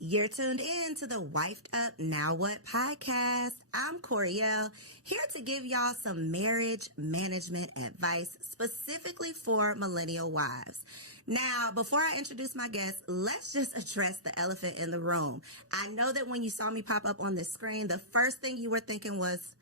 You're tuned in to the Wifed Up Now What podcast. I'm Coriel, here to give y'all some marriage management advice specifically for millennial wives. Now, before I introduce my guest, let's just address the elephant in the room. I know that when you saw me pop up on the screen, the first thing you were thinking was,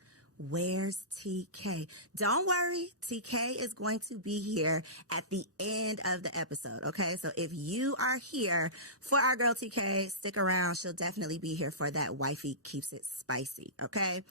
where's TK? Don't worry, TK is going to be here at the end of the episode, okay? So if you are here for our girl TK, stick around. She'll definitely be here for that wifey keeps it spicy, okay?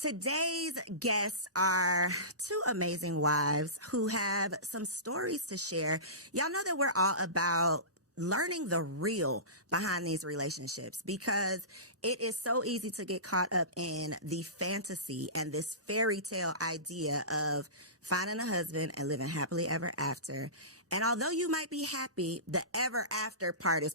Today's guests are two amazing wives who have some stories to share. Y'all know that we're all about learning the real behind these relationships because it is so easy to get caught up in the fantasy and this fairy tale idea of finding a husband and living happily ever after. And although you might be happy, the ever after part is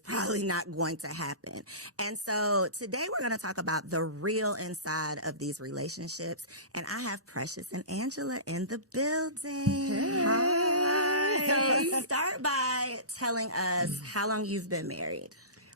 probably not going to happen. And so today we're going to talk about the real inside of these relationships. And I have Precious and Angela in the building. Hey. Hi. So start by telling us how long you've been married.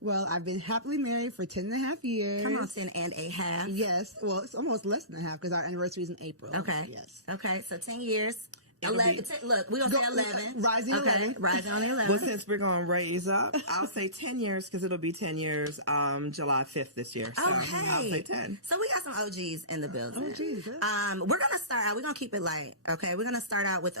Well, I've been happily married for 10 and a half years. Come on, 10 and a half. Yes. Well, it's almost less than a half because our anniversary is in April. Okay. Yes. Okay, so 10 years. 11. Look, we're going to say 11. Rising okay. 11. Rising on the 11. Well, since we're going to raise up, I'll say 10 years because it'll be 10 years July 5th this year. So okay. I'll say 10. So we got some OGs in the building. OGs, we're going to start out. We're going to keep it light, okay? We're going to start out with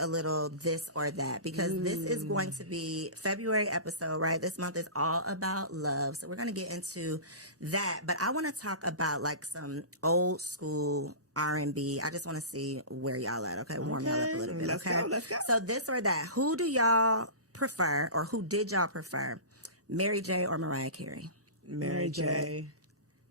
a little this or that because this is going to be February episode, right? This month is all about love. So we're going to get into that. But I want to talk about like some old school R&B. I just want to see where y'all at, okay? Warm y'all up a little bit, okay? Let's go. So this or that, who do y'all prefer or who did y'all prefer, Mary J. or Mariah Carey? Mary J.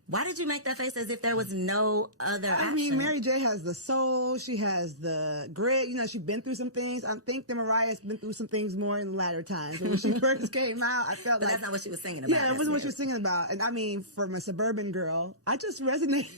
Why did you make that face as if there was no other option? I mean, Mary J has the soul. She has the grit. You know, she's been through some things. I think that Mariah's been through some things more in the latter times. When she first came out, I felt but like... that's not what she was singing about. Yeah, it wasn't what she was singing about. And I mean, from a suburban girl, I just resonated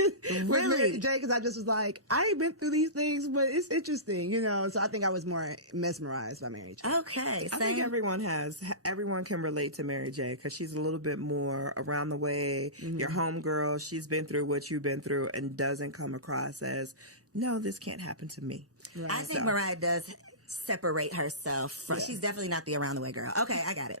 with Mary J because I just was like, I ain't been through these things, but it's interesting, you know? So I think I was more mesmerized by Mary J. Okay. I think everyone can relate to Mary J because she's a little bit more around the way. Your homegirl, she's been through what you've been through and doesn't come across as, no, this can't happen to me. Right. I think Mariah does separate herself from, she's definitely not the around the way girl. Okay, I got it.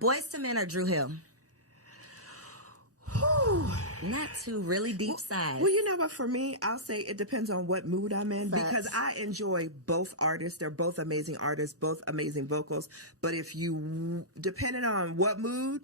Boys to Men or Drew Hill? Not two really deep sides. Well, you know what? For me, I'll say it depends on what mood I'm in because I enjoy both artists. They're both amazing artists, both amazing vocals. But if you, depending on what mood,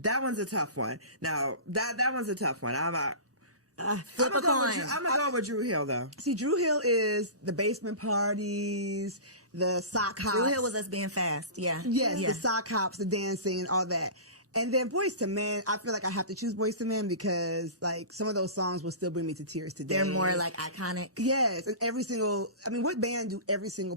that one's a tough one. Now, that one's a tough one. Flip a coin. I'm going to go with Drew Hill, though. See, Drew Hill is the basement parties, the sock hops. Drew Hill was us being fast, yeah. Yes, the sock hops, the dancing, all that. And then Boys to Men, I feel like I have to choose Boys to Men because, like, some of those songs will still bring me to tears today. They're more, like, iconic. Yes, and what band do every single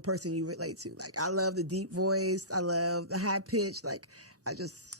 person you relate to? Like, I love the deep voice. I love the high pitch. Like,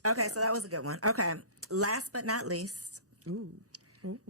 Okay, so that was a good one. Okay, last but not least,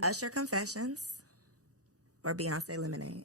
Usher Confessions or Beyonce Lemonade?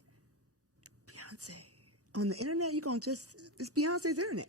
Beyonce. On the internet, it's Beyonce's internet.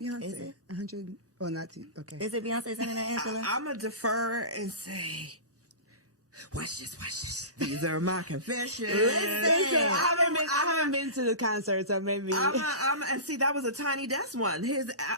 Beyonce. Is it? 100, or not two, okay. Is it Beyonce's internet, Angela? I'm going to defer and say, watch this. These are my confessions. Listen, I haven't been to the concert, so maybe. And see, that was a Tiny Desk one.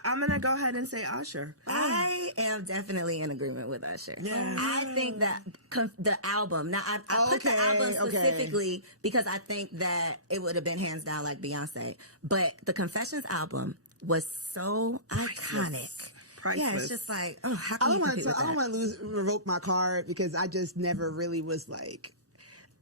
I'm going to go ahead and say Usher. I am definitely in agreement with Usher. Yeah. I think that the album, now I put the album specifically because I think that it would have been hands down like Beyonce, but the Confessions album was so iconic. Priceless. Yeah, it's just like, oh, how can you compete with that? I don't want to revoke my card because I just never really was like.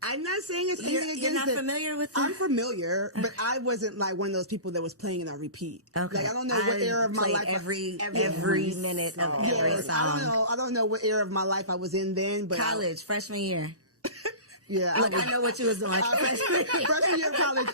I'm not saying it's anything against it. You're not familiar with it? I'm familiar, but I wasn't like one of those people that was playing it on repeat. Okay. Like, I don't know what era of my life. Every minute of every song. I don't know what era of my life I was in then, but college, freshman year. Yeah. Look, I know what you was doing. Freshman year of college,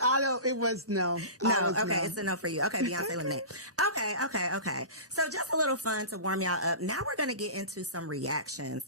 no. Okay, it's a no for you. Okay, Beyonce Lemonade. Okay. So just a little fun to warm y'all up. Now we're going to get into some reactions.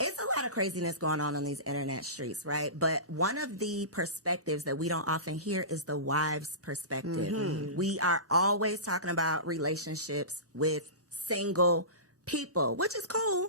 It's a lot of craziness going on these internet streets, right? But one of the perspectives that we don't often hear is the wife's perspective. We are always talking about relationships with single people, which is cool.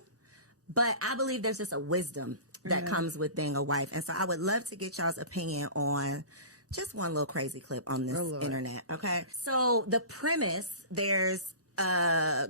But I believe there's just a wisdom that comes with being a wife. And so I would love to get y'all's opinion on just one little crazy clip on this internet. Okay. So the premise, there's a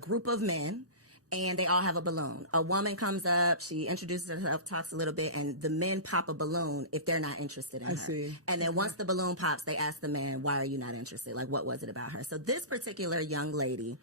group of men and they all have a balloon. A woman comes up, she introduces herself, talks a little bit, and the men pop a balloon if they're not interested in her. See. And then once the balloon pops, they ask the man, why are you not interested? Like, what was it about her? So this particular young lady,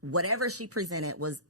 whatever she presented was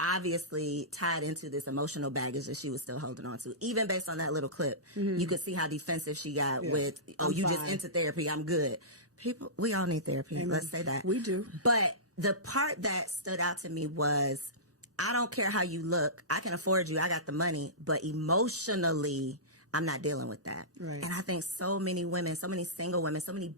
obviously tied into this emotional baggage that she was still holding on to. Even based on that little clip, you could see how defensive she got with, oh, you just into therapy, I'm good. People, we all need therapy. Amen. Let's say that. We do. But the part that stood out to me was, I don't care how you look. I can afford you. I got the money. But emotionally, I'm not dealing with that. Right. And I think so many women, so many single women, so many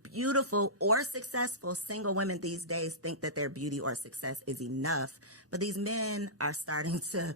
beautiful or successful single women these days think that their beauty or success is enough. But these men are starting to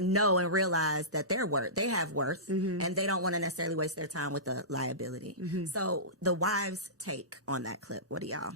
know and realize that they have worth, and they don't want to necessarily waste their time with the liability. So the wives' take on that clip, what do y'all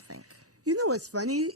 think? You know what's funny?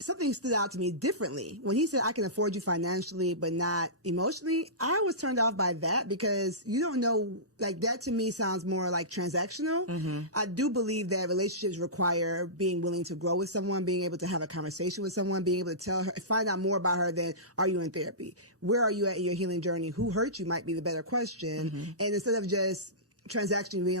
Something stood out to me differently. When he said, I can afford you financially, but not emotionally, I was turned off by that because you don't know, like that to me sounds more like transactional. I do believe that relationships require being willing to grow with someone, being able to have a conversation with someone, being able to tell her, find out more about her than, are you in therapy? Where are you at in your healing journey? Who hurt you might be the better question. And instead of just transaction being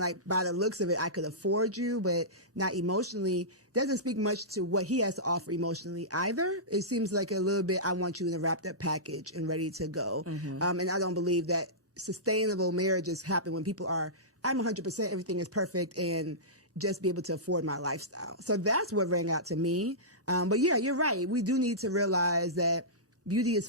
like, by the looks of it, I could afford you, but not emotionally, doesn't speak much to what he has to offer emotionally either. It seems like a little bit, I want you in a wrapped up package and ready to go. And I don't believe that sustainable marriages happen when people are, I'm 100%, everything is perfect, and just be able to afford my lifestyle. So that's what rang out to me. But yeah, you're right. We do need to realize that beauty is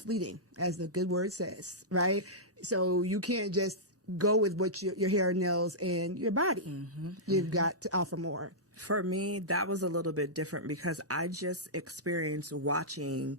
fleeting, as the good word says, right? So you can't just go with what your hair, nails, and your body. You've got to offer more. For me, that was a little bit different because I just experienced watching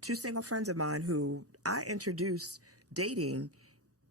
two single friends of mine who I introduced dating.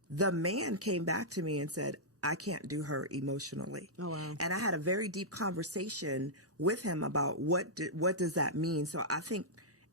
The man came back to me and said, I can't do her emotionally. Oh, wow. And I had a very deep conversation with him about what does that mean? So I think,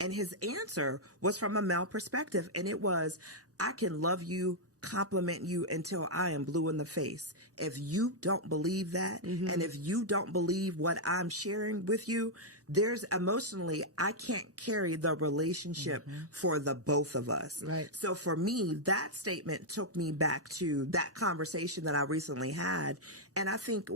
and his answer was from a male perspective, and it was, I can love you, compliment you until I am blue in the face. If you don't believe that, and if you don't believe what I'm sharing with you, there's emotionally, I can't carry the relationship for the both of us. Right. So for me, that statement took me back to that conversation that I recently had. And I think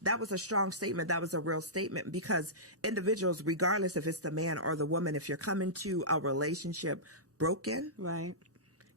that was a strong statement. That was a real statement because individuals, regardless if it's the man or the woman, if you're coming to a relationship broken, Right.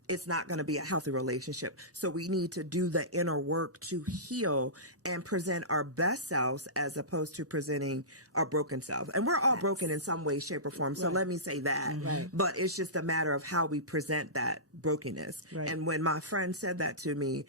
it's not going to be a healthy relationship. So we need to do the inner work to heal and present our best selves as opposed to presenting our broken selves. And we're all broken in some way, shape, or form. So let me say that. But it's just a matter of how we present that brokenness. Right. And when my friend said that to me,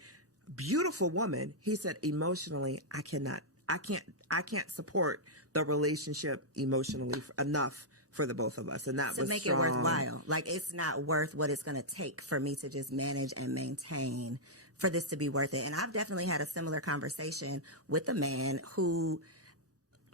beautiful woman, he said, emotionally, I can't support the relationship emotionally enough for the both of us. And that to was make strong. it worthwhile. Like, it's not worth what it's going to take for me to just manage and maintain for this to be worth it. And I've definitely had a similar conversation with a man who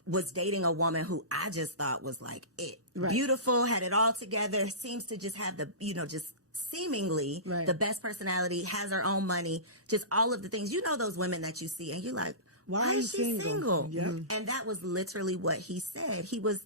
was dating a woman who I just thought was like it. Right. Beautiful, had it all together, seems to just have the, just seemingly the best personality, has her own money, just all of the things. You know those women that you see and you're like, why is she single? And that was literally what he said. He was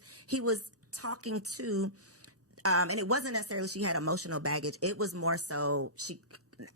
talking to, and it wasn't necessarily she had emotional baggage. It was more so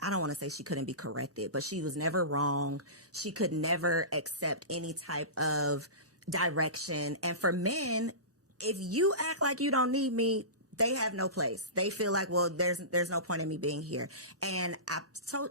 I don't want to say she couldn't be corrected, but she was never wrong. She could never accept any type of direction. And for men, if you act like you don't need me, they have no place. They feel like, well, there's no point in me being here. And I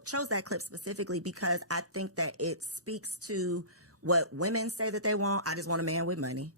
chose that clip specifically because I think that it speaks to what women say that they want. I just want a man with money.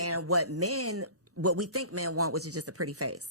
And what men what we think men want, which is just a pretty face.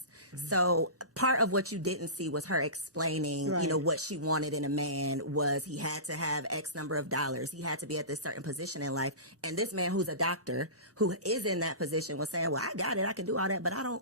So part of what you didn't see was her explaining, you know, what she wanted in a man was he had to have X number of dollars. He had to be at this certain position in life. And this man who's a doctor who is in that position was saying, well, I got it. I can do all that, but I don't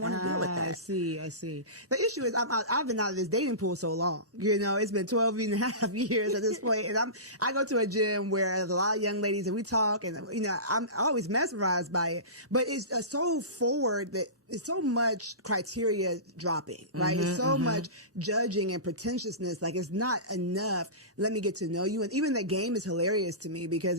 want to deal with that. I see. The issue is I've been out of this dating pool so long. You know, it's been 12 and a half years at this point. And I go to a gym where there's a lot of young ladies and we talk and, you know, I'm always mesmerized by it, but it's so forward that it's so much criteria dropping, right? It's so much judging and pretentiousness. Like, it's not enough. Let me get to know you. And even the game is hilarious to me because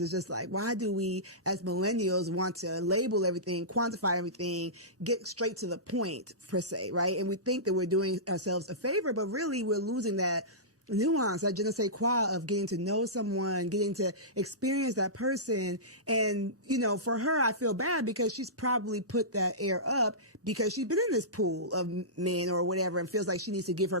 it's just like, why do we as millennials want to label everything, quantify everything, get straight to the point per se, right? And we think that we're doing ourselves a favor, but really we're losing that nuance, that je ne sais quoi of getting to know someone, getting to experience that person. And, you know, for her, I feel bad because she's probably put that air up because she's been in this pool of men or whatever and feels like she needs to give her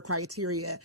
criteria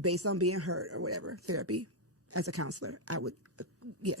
based on being hurt or whatever. Therapy. As a counselor, I would,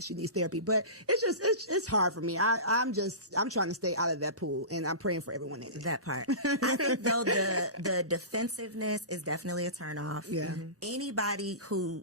she needs therapy. But it's hard for me. I'm trying to stay out of that pool, and I'm praying for everyone in it. That part. I think, though, the defensiveness is definitely a turnoff. Yeah. Anybody who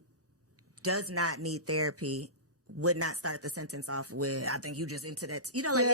does not need therapy would not start the sentence off with, I think you just into that. You know, like,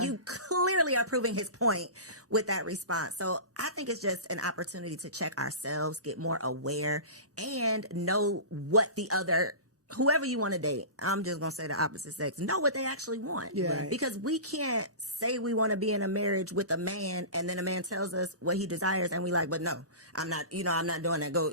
you clearly are proving his point with that response. So I think it's just an opportunity to check ourselves, get more aware, and know what the other, whoever you want to date, I'm just going to say the opposite sex, know what they actually want. Yeah. Because we can't say we want to be in a marriage with a man and then a man tells us what he desires and we like, but no, I'm not doing that. Go,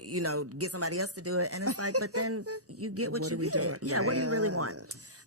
get somebody else to do it. And it's like, but then you get what you get. Yeah, what do you really want?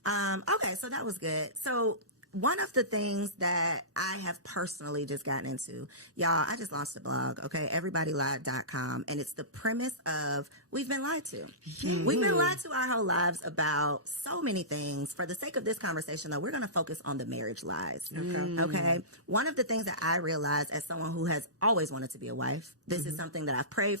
Okay, so that was good. So one of the things that I have personally just gotten into, y'all, I just launched a blog, okay, everybodylied.com, and it's the premise of we've been lied to. We've been lied to our whole lives about so many things. For the sake of this conversation, though, we're going to focus on the marriage lies, okay? One of the things that I realized as someone who has always wanted to be a wife, this is something that I've prayed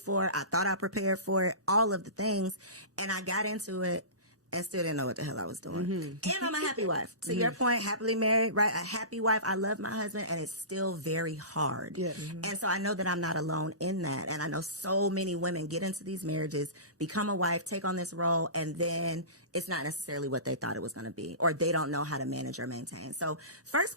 for, I thought I prepared for it, all of the things, and I got into it and still didn't know what the hell I was doing. And I'm a happy wife. To your point, happily married, right? A happy wife. I love my husband, and it's still very hard. Yeah. And so I know that I'm not alone in that. And I know so many women get into these marriages, become a wife, take on this role, and then it's not necessarily what they thought it was going to be, or they don't know how to manage or maintain. So first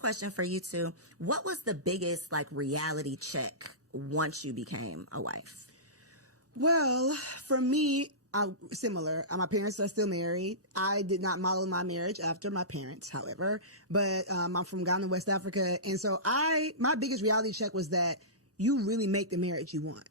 question for you two, what was the biggest reality check once you became a wife? Well, for me, similar. My parents are still married. I did not model my marriage after my parents, however, but I'm from Ghana, West Africa. And so my biggest reality check was that you really make the marriage you want.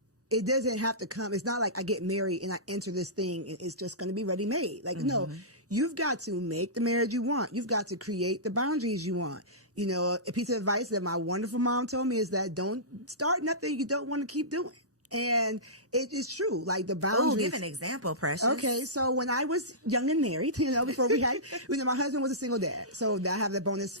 It doesn't have to come. It's not like I get married and I enter this thing and it's just going to be ready made. Like, no, you've got to make the marriage you want. You've got to create the boundaries you want. You know, a piece of advice that my wonderful mom told me is that don't start nothing you don't want to keep doing. And it is true, like the boundaries. Oh, give an example, Precious. Okay, so when I was young and married, before we had, my husband was a single dad, so I have the bonus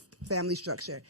family structure.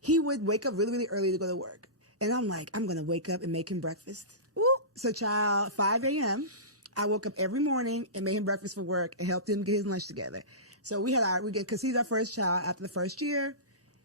He would wake up really, really early to go to work. And I'm like, I'm going to wake up and make him breakfast. Woo. So, 5 a.m., I woke up every morning and made him breakfast for work and helped him get his lunch together. So we because he's our first child after the first year,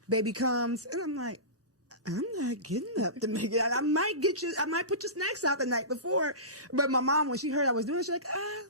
baby comes, and I'm like, I'm not getting up to make it. I might put your snacks out the night before. But my mom, when she heard I was doing it, she's like, I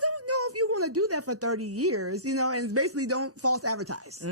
don't know if you want to do that for 30 years, and it's basically don't false advertise.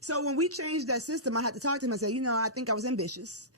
So when we changed that system, I had to talk to him and say, I think I was ambitious.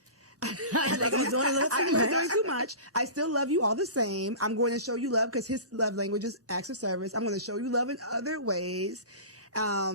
I think I was doing a little too much. I was doing too much. I still love you all the same. I'm going to show you love because his love language is acts of service. I'm going to show you love in other ways. Now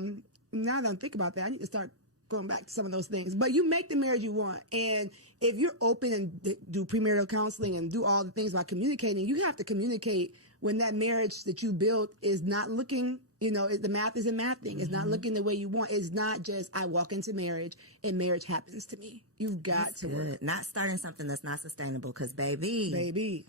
that I think about that, I need to start going back to some of those things. But you make the marriage you want. And if you're open and do premarital counseling and do all the things about communicating, you have to communicate when that marriage that you built is not looking, the math isn't mathing. It's not looking the way you want. It's not just I walk into marriage and marriage happens to me. You've got That's to good. work. Not starting something that's not sustainable because baby.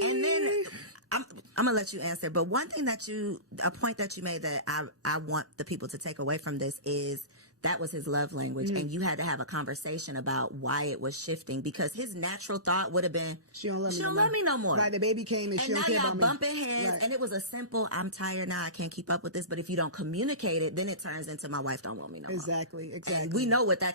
And And then I'm going to let you answer. But one thing a point that you made that I want the people to take away from this is that was his love language, and you had to have a conversation about why it was shifting, because his natural thought would have been, she don't love me no more. Like the baby came and she now don't care y'all about me. bumping heads, Right. and it was a simple, I'm tired now, I can't keep up with this. But if you don't communicate it, then it turns into, my wife don't want me no more. Exactly. And we know what that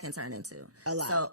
can turn into. A lot. So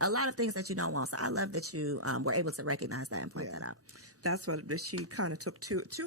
a lot of things that you don't want. So I love that you were able to recognize that and point that out. That's what she kind of took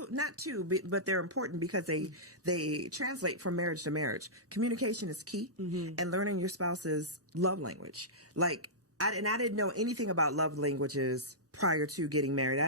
not two, but they're important because they translate from marriage to marriage. Communication is key, and learning your spouse's love language. Like, I didn't know anything about love languages prior to getting married.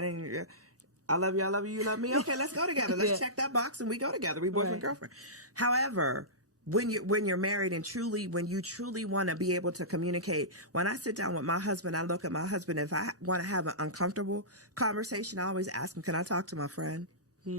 I love you, I love you, you love me. Okay, let's go together. Let's check that box and we go together. We boyfriend, girlfriend. However, when you're married and when you truly want to be able to communicate, when I sit down with my husband, I look at my husband. If I want to have an uncomfortable conversation, I always ask him, can I talk to my friend? I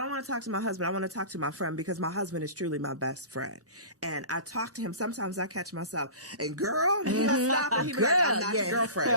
don't want to talk to my husband. I want to talk to my friend, because my husband is truly my best friend. And I talk to him. Sometimes I catch myself, and girl, he'll stop and he'll be like, I'm not your girlfriend.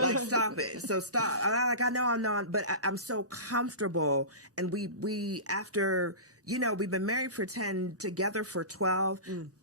Like, stop it. So stop. I know I'm not, but I'm so comfortable. And we after, we've been married for 10, together for 12.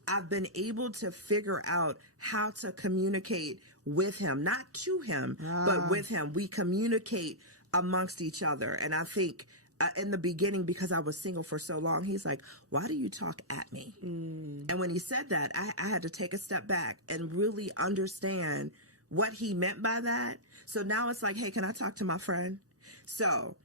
I've been able to figure out how to communicate with him, not to him, but with him. We communicate amongst each other. And I think, in the beginning, because I was single for so long, he's like, why do you talk at me? And when he said that, I had to take a step back and really understand what he meant by that. So now it's like, hey, can I talk to my friend? So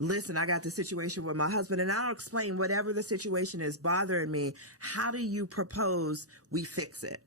listen, I got the situation with my husband, and I'll explain whatever the situation is bothering me. How do you propose we fix it?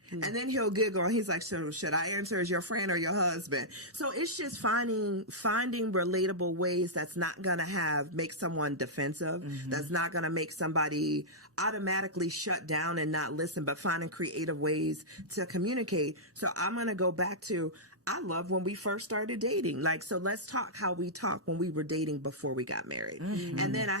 And then he'll giggle, and he's like, so should I answer as your friend or your husband? So it's just finding relatable ways that's not going to make someone defensive, that's not going to make somebody automatically shut down and not listen, but finding creative ways to communicate. So I'm going to go back to, I love when we first started dating. Like, so let's talk how we talked when we were dating before we got married. And then I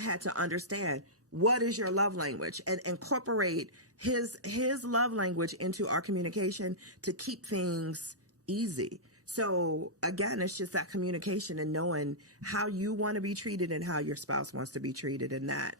had to understand, what is your love language, and incorporate his love language into our communication to keep things easy. So again, it's just that communication and knowing how you want to be treated and how your spouse wants to be treated. And that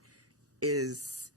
is,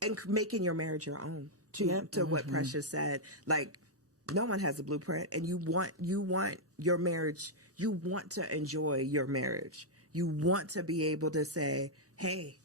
and making your marriage your own to what Precious said. Like, no one has a blueprint, and you want your marriage. You want to enjoy your marriage. You want to be able to say, hey,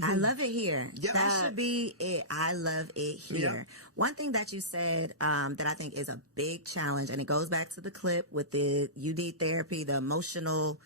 I love it here. Yep. That should be it. I love it here. Yep. One thing that you said that I think is a big challenge, and it goes back to the clip with the you need therapy, the emotional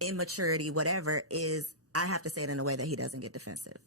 immaturity, whatever, is I have to say it in a way that he doesn't get defensive.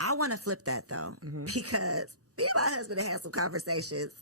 I want to flip that, though, because me and my husband have had some conversations,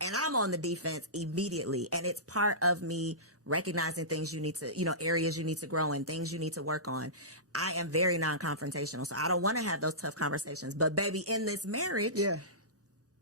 and I'm on the defense immediately. And it's part of me recognizing things you need to, areas you need to grow in, things you need to work on. I am very non-confrontational, so I don't want to have those tough conversations. But baby, in this marriage, it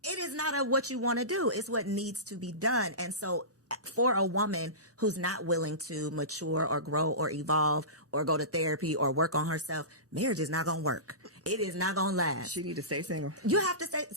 is not what you want to do. It's what needs to be done. And so for a woman who's not willing to mature or grow or evolve or go to therapy or work on herself, marriage is not going to work. It is not going to last. she need to stay single. You have to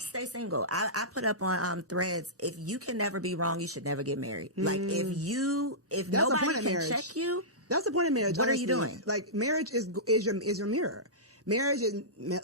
stay single. I put up on Threads, if you can never be wrong, you should never get married. Like, if That's the point nobody of can marriage. check you, That's the point of marriage. What are you honestly. doing? Like, marriage is your mirror. Marriage is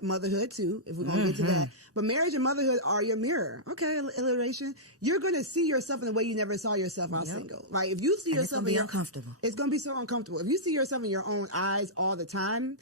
motherhood too, if we're going to get to that. But marriage and motherhood are your mirror. Okay, alliteration. You're going to see yourself in the way you never saw yourself while single. Like, if you see and it's yourself going to be uncomfortable. it's going to be so uncomfortable. If you see yourself in your own eyes all the time,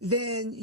then,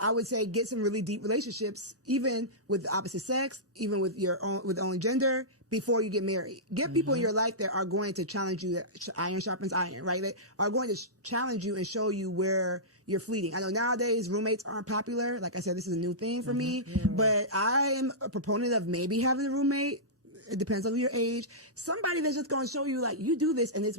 I would say get some really deep relationships, even with the opposite sex, even with the only gender, before you get married. Get people in your life that are going to challenge you, that iron sharpens iron, right? They are going to challenge you and show you where you're fleeting. I know nowadays roommates aren't popular. Like I said, this is a new thing for me, but I am a proponent of maybe having a roommate. It depends on your age. Somebody that's just going to show you, like, you do this and it's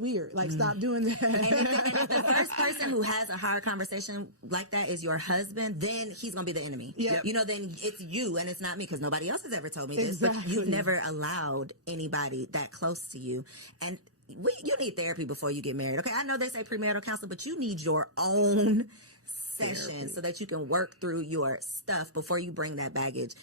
weird. Like, stop doing that. And if the first person who has a hard conversation like that is your husband, then he's going to be the enemy. Yep. Then it's you and it's not me, because nobody else has ever told me this. Exactly. But you've never allowed anybody that close to you. And you need therapy before you get married. Okay, I know they say premarital counseling, but you need your own session so that you can work through your stuff before you bring that baggage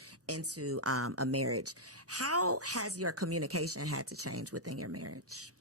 into a marriage. How has your communication had to change within your marriage?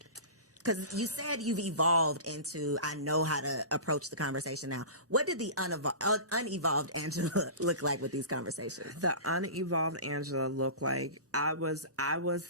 because you said you've evolved into, I know how to approach the conversation now. What did the unevolved Angela look like with these conversations? The unevolved Angela looked like I was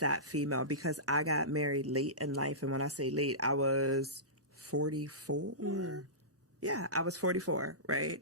that female because I got married late in life. And when I say late, I was 44. Yeah, I was 44, right?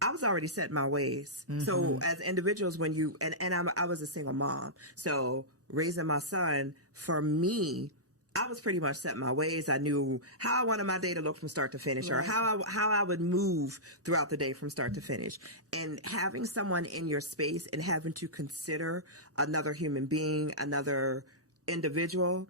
I was already set in my ways. So as individuals, when you, and I was a single mom. So raising my son, for me, I was pretty much set in my ways. I knew how I wanted my day to look from start to finish, or how I would move throughout the day from start to finish. And having someone in your space and having to consider another human being, another individual,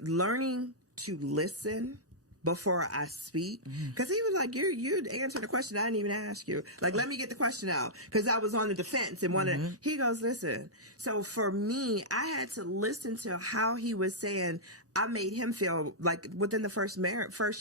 learning to listen before I speak, because he was like, you answered the question I didn't even ask you. Like, let me get the question out, because I was on the defense and wanted. He goes, listen. So for me, I had to listen to how he was saying. I made him feel like within the first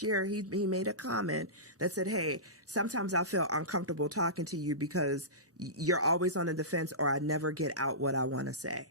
year, he made a comment that said, hey, sometimes I feel uncomfortable talking to you because you're always on the defense, or I never get out what I want to say.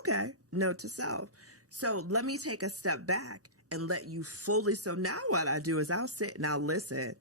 Okay, note to self. So let me take a step back and let you fully. So now what I do is I'll sit and I'll listen.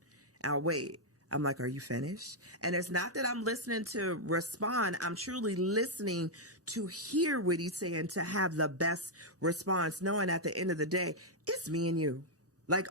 I'll wait. I'm like, are you finished? And it's not that I'm listening to respond. I'm truly listening to hear what he's saying, to have the best response, knowing at the end of the day, it's me and you. Like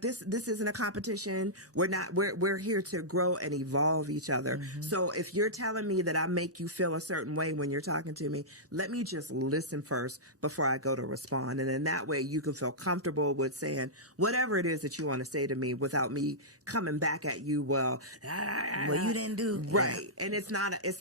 this isn't a competition. We're here to grow and evolve each other. So if you're telling me that I make you feel a certain way when you're talking to me, let me just listen first before I go to respond. And then that way you can feel comfortable with saying whatever it is that you want to say to me without me coming back at you. Well, you didn't do right. And it's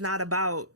not about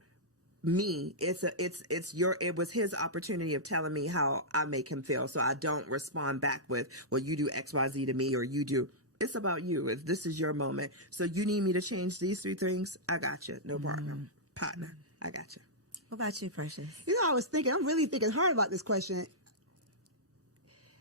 me. It was his opportunity of telling me how I make him feel. So I don't respond back with, well, you do XYZ to me, or you do. It's about you. If this is your moment. So you need me to change these 3 things, I got you. No problem. Partner, I got you. What about you, Precious? I'm really thinking hard about this question.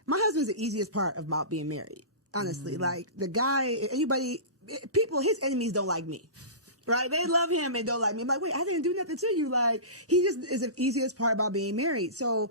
My husband's the easiest part about being married. Honestly, like the guy, his enemies don't like me. Right? They love him and don't like me. I'm like, wait, I didn't do nothing to you. Like, he just is the easiest part about being married. So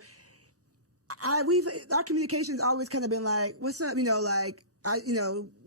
our communication's always kind of been like, what's up?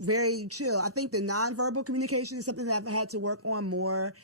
Very chill. I think the nonverbal communication is something that I've had to work on more.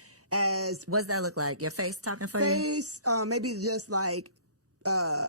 What's that look like? Your face talking for you? Face, maybe just like, my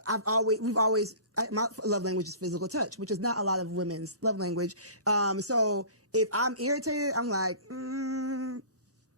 love language is physical touch, which is not a lot of women's love language. So if I'm irritated, I'm like,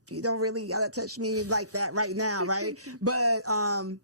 you don't really gotta touch me like that right now, right? But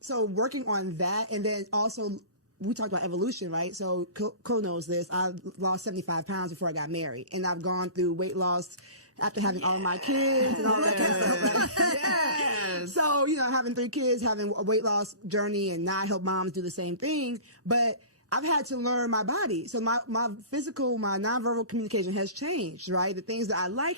so working on that, and then also we talked about evolution, right? So Cole knows this. I lost 75 pounds before I got married, and I've gone through weight loss after having all of my kids and all that kind of stuff. Yes. So having 3 kids, having a weight loss journey, and now I help moms do the same thing, but I've had to learn my body. So my nonverbal communication has changed, right? The things that I like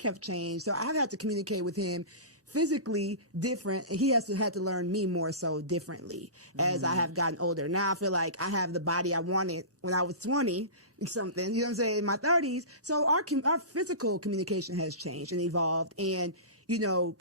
have changed. So I've had to communicate with him physically different, and he had to learn me more so differently as I have gotten older. Now I feel like I have the body I wanted when I was 20 something, you know what I'm saying, in my 30s. So our physical communication has changed and evolved, and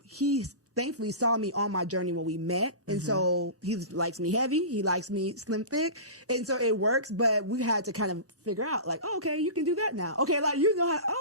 he's thankfully saw me on my journey when we met. And so he likes me heavy. He likes me slim thick. And so it works, but we had to kind of figure out like, oh, okay, you can do that now. Okay. Like,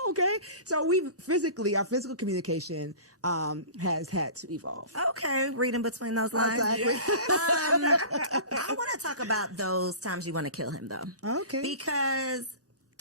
okay. So our physical communication, has had to evolve. Okay. Reading between those lines. Exactly. I want to talk about those times you want to kill him though. Okay. Because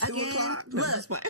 2 o'clock. Look,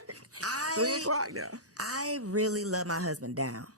3 o'clock now. I really love my husband down.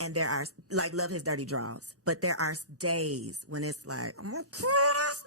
And there are, love his dirty draws. But there are days when it's like, I'm going to kill this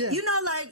nigga. Yeah.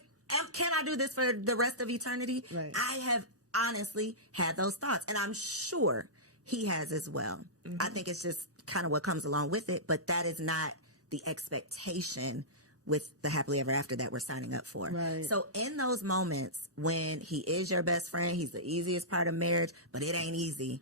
Can I do this for the rest of eternity? Right. I have honestly had those thoughts. And I'm sure he has as well. I think it's just kind of what comes along with it. But that is not the expectation with the happily ever after that we're signing up for. Right. So in those moments when he is your best friend, he's the easiest part of marriage, but it ain't easy.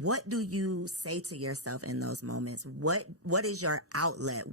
What do you say to yourself in those moments? What is your outlet?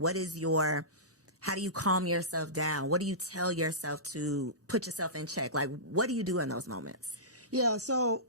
How do you calm yourself down? What do you tell yourself to put yourself in check? Like, what do you do in those moments? Yeah, so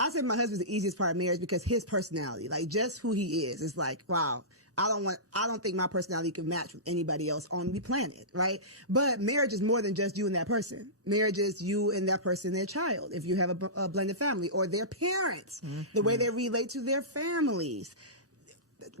I said my husband's the easiest part of marriage because his personality, like just who he is like, wow, I don't think my personality can match with anybody else on the planet, right? But marriage is more than just you and that person. Marriage is you and that person, their child, if you have a blended family, or their parents, the way they relate to their families.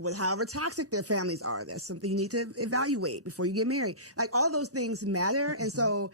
With however toxic their families are, that's something you need to evaluate before you get married. Like, all those things matter. And so,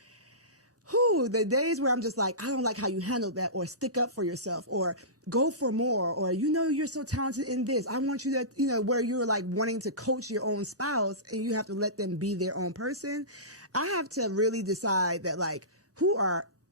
the days where I'm just like, I don't like how you handled that, or stick up for yourself, or go for more, or, you're so talented in this, I want you to, where you're like wanting to coach your own spouse and you have to let them be their own person. I have to really decide that, like,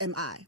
am I?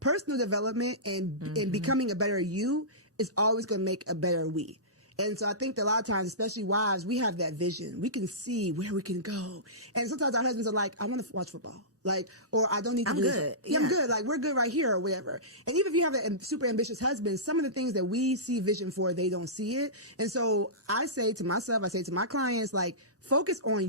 Personal development and becoming a better you is always going to make a better we. And so I think that a lot of times, especially wives, we have that vision. We can see where we can go. And sometimes our husbands are like, I want to watch football. Like, or I don't need to do good. Yeah, I'm good. Like, we're good right here, or whatever. And even if you have a super ambitious husband, some of the things that we see vision for, they don't see it. And so I say to myself, I say to my clients, like, focus on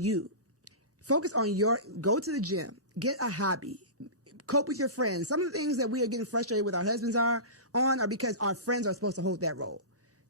you. Focus on go to the gym, get a hobby, cope with your friends. Some of the things that we are getting frustrated with our husbands are because our friends are supposed to hold that role,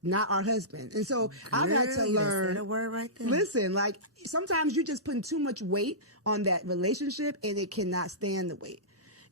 not our husband. And so I've had to learn. A word right there. Listen, like, sometimes you're just putting too much weight on that relationship and it cannot stand the weight.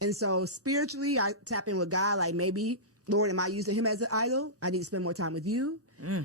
And so spiritually, I tap in with God, like, maybe, Lord, am I using him as an idol? I need to spend more time with you.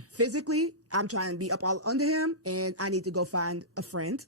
Physically, I'm trying to be up all under him and I need to go find a friend.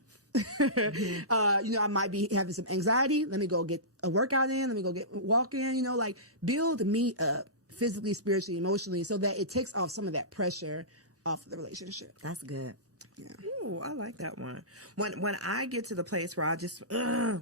I might be having some anxiety. Let me go get a workout in. Let me go get walk in, like, build me up physically, spiritually, emotionally, so that it takes off some of that pressure off of the relationship. That's good. Yeah. Ooh, I like that one. When I get to the place where I just,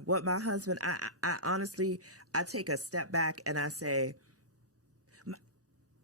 what my husband, I honestly, I take a step back and I say,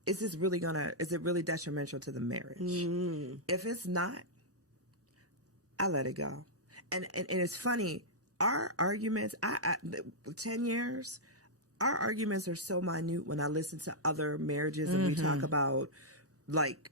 is it really detrimental to the marriage? If it's not, I let it go. And it's funny, our arguments, 10 years, our arguments are so minute when I listen to other marriages and we talk about, like,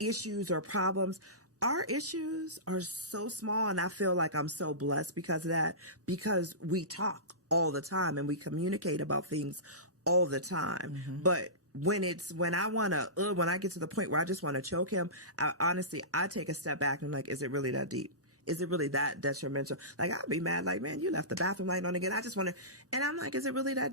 issues or problems. Our issues are so small, and I feel like I'm so blessed because of that, because we talk all the time and we communicate about things all the time. But when I get to the point where I just want to choke him, I take a step back and I'm like, is it really that deep? Is it really that detrimental? Like, I'd be mad, like, man, you left the bathroom light on again. I just want to, and I'm like, is it really that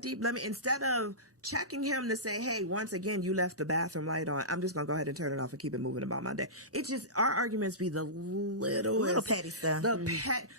deep? Instead of checking him to say, hey, once again, you left the bathroom light on, I'm just going to go ahead and turn it off and keep it moving about my day. It's just, our arguments be the little petty stuff.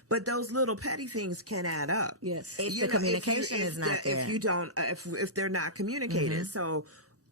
But those little petty things can add up. Yes. If the communication is not there. If you don't, if they're not communicated. So,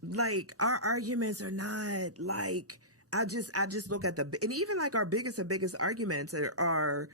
like, our arguments are not, like, I just look at and even like our biggest arguments are,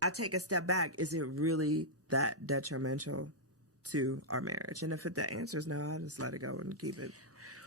I take a step back. Is it really that detrimental to our marriage? And if the answer is no, I just let it go and keep it.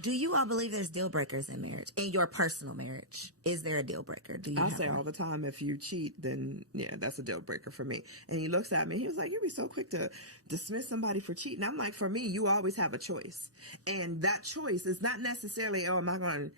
Do you all believe there's deal breakers in marriage? In your personal marriage, is there a deal breaker? I say all the time, if you cheat, then yeah, that's a deal breaker for me. And he looks at me, he was like, you'd be so quick to dismiss somebody for cheating. I'm like, for me, you always have a choice. And that choice is not necessarily, am I going to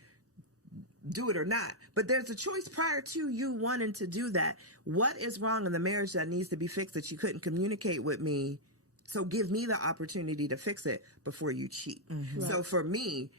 do it or not, but there's a choice prior to you wanting to do that. What is wrong in the marriage that needs to be fixed that you couldn't communicate with me? So give me the opportunity to fix it before you cheat. So for me,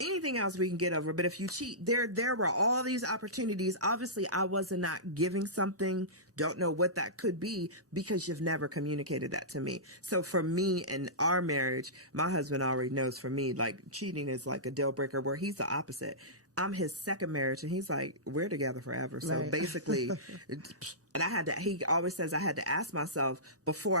anything else we can get over, but if you cheat, there were all these opportunities. Obviously, I wasn't not giving something, don't know what that could be, because you've never communicated that to me. So for me in our marriage, my husband already knows, for me, like, cheating is like a deal breaker, where he's the opposite. I'm his second marriage, and he's like, we're together forever. So basically, and he always says I had to ask myself, before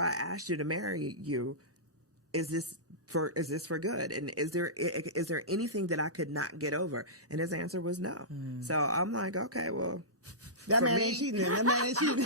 I asked you to marry you, is this for good? And is there anything that I could not get over? And his answer was no. So I'm like, okay, well, that man ain't cheating. That man ain't cheating.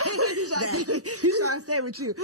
He's trying to stay with you.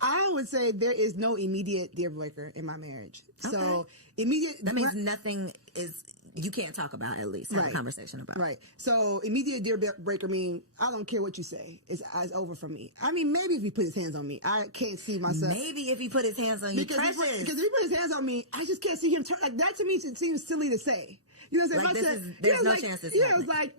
I would say there is no immediate deal breaker in my marriage. Okay. So that means nothing is, you can't talk about, at least have a conversation about. Right. So immediate deal breaker mean I don't care what you say. It's over for me. I mean, maybe if he put his hands on me, I can't see myself. Maybe if he put his hands on you, because if he put his hands on me, I just can't see him turn. Like, that to me seems silly to say. You know what I'm Like, saying? there's no chance this Yeah, it was like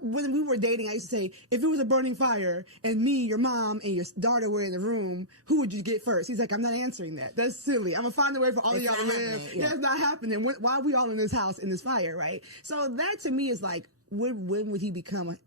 when we were dating, I used to say, if it was a burning fire and me, your mom, and your daughter were in the room, who would you get first? He's like, I'm not answering that. That's silly. I'm gonna find a way for all of y'all to live. Yeah, it's not happening. Why are we all in this house in this fire, right? So that to me is like, when would he become,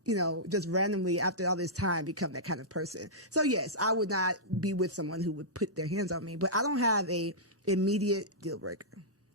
just randomly after all this time become that kind of person? So yes, I would not be with someone who would put their hands on me, but I don't have a immediate deal breaker.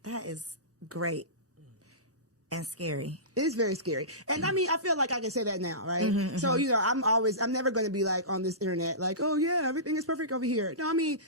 That is great and scary. It is very scary. And I mean, I feel like I can say that now, right? So, I'm never going to be like on this internet, like, oh yeah, everything is perfect over here. No, I mean,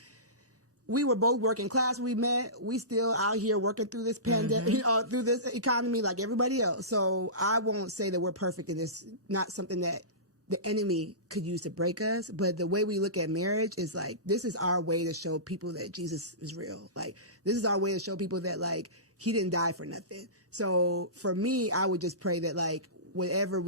we were both working class. We met. We still out here working through this pandemic, through this economy like everybody else. So I won't say that we're perfect in this. Not something that the enemy could use to break us. But the way we look at marriage is like, this is our way to show people that Jesus is real. Like, this is our way to show people that like he didn't die for nothing. So for me, I would just pray that like whatever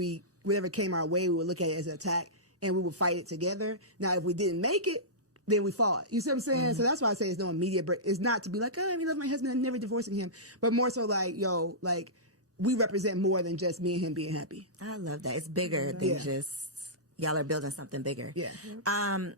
came our way, we would look at it as an attack and we would fight it together. Now, if we didn't make it, then we fought. You see what I'm saying? So that's why I say it's no immediate break. It's not to be like, oh, I love my husband, I'm never divorcing him. But more so like, we represent more than just me and him being happy. I love that. It's bigger than just y'all are building something bigger. Yeah.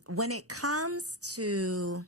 When it comes to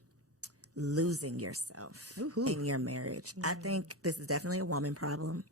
losing yourself in your marriage, I think this is definitely a woman problem.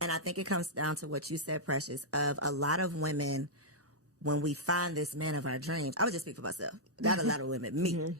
And I think it comes down to what you said, Precious, of a lot of women, when we find this man of our dreams, I would just speak for myself, not a lot of women, me.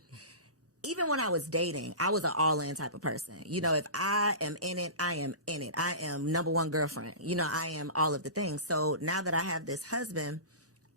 Even when I was dating, I was an all-in type of person. If I am in it, I am in it. I am number one girlfriend. I am all of the things. So now that I have this husband,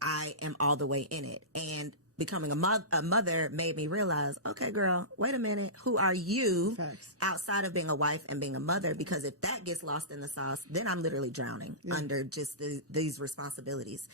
I am all the way in it. And becoming a mother made me realize, okay, girl, wait a minute. Who are you outside of being a wife and being a mother? Because if that gets lost in the sauce, then I'm literally drowning under just these responsibilities.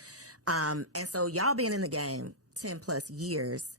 And so y'all being in the game 10 plus years,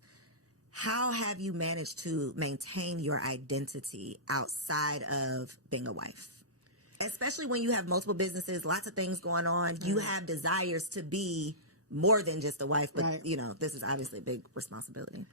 how have you managed to maintain your identity outside of being a wife? Especially when you have multiple businesses, lots of things going on, you have desires to be more than just a wife, but this is obviously a big responsibility.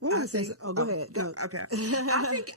Go ahead. No. Okay.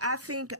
I think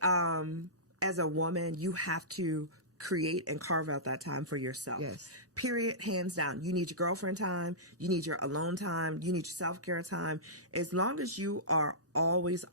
as a woman, you have to create and carve out that time for yourself. Yes. Period. Hands down. You need your girlfriend time. You need your alone time. You need your self-care time. As long as you are always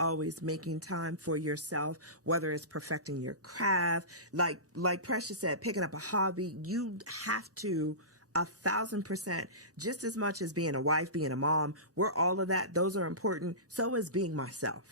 making time for yourself, whether it's perfecting your craft, like Precious said, picking up a hobby, you have to 1,000%, just as much as being a wife, being a mom, we're all of that. Those are important. So is being myself.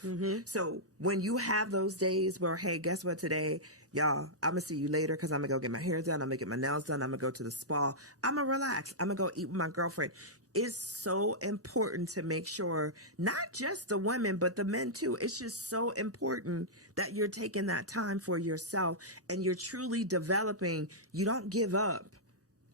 So when you have those days where, hey, guess what today? Y'all, I'm going to see you later because I'm going to go get my hair done. I'm going to get my nails done. I'm going to go to the spa. I'm going to relax. I'm going to go eat with my girlfriend. It's so important to make sure, not just the women, but the men too. It's just so important that you're taking that time for yourself and you're truly developing. You don't give up.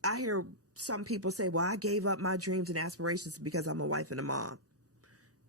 I hear some people say, well, I gave up my dreams and aspirations because I'm a wife and a mom.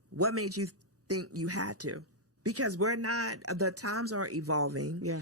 What made you think you had to? Because the times are evolving. Yeah.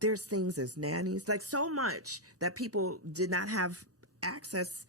There's things as nannies, like so much that people did not have access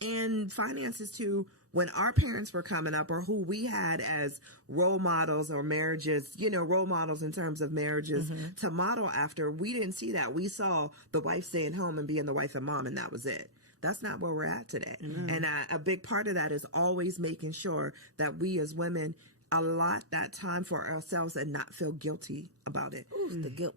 and finances to when our parents were coming up, or who we had as role models or marriages, role models in terms of marriages to model after. We didn't see that. We saw the wife staying home and being the wife and mom, and that was it. That's not where we're at today. And a big part of that is always making sure that we as women allot that time for ourselves and not feel guilty about it. Ooh, the guilt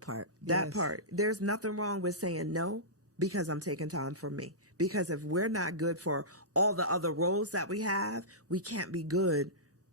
part. That part. There's nothing wrong with saying no because I'm taking time for me. Because if we're not good for all the other roles that we have, we can't be good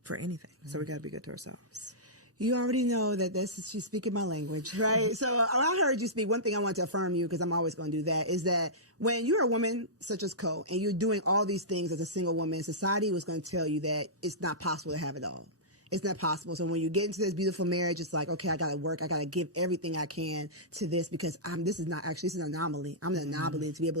for anything. So we got to be good to ourselves. You already know that she's speaking my language, right? So I heard you speak. One thing I want to affirm you, because I'm always going to do that, is that when you're a woman such as Co, and you're doing all these things as a single woman, society was going to tell you that it's not possible to have it all. It's not possible. So when you get into this beautiful marriage, it's like, okay, I got to work. I got to give everything I can to this because this is an anomaly. I'm an anomaly to be able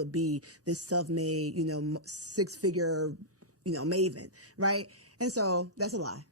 to be this self-made, 6-figure, maven, right? And so that's a lie.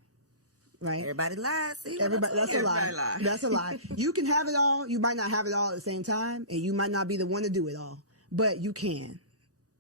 Right? Everybody lies. See, that's a lie. That's a lie. You can have it all. You might not have it all at the same time, and you might not be the one to do it all, but you can.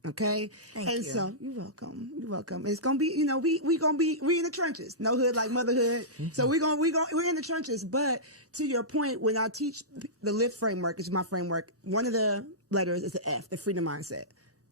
Okay. Thank and you. so you're welcome. You're welcome. It's gonna be, you know, we in the trenches. No hood like motherhood. So we're in the trenches. But to your point, when I teach the LIFT framework, which is my framework, one of the letters is the F, the freedom mindset.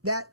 That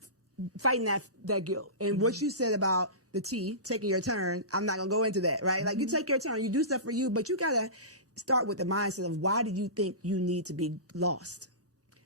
fighting that guilt. And what you said about the T, taking your turn, I'm not gonna go into that, right? Like you take your turn, you do stuff for you, but you gotta start with the mindset of why do you think you need to be lost?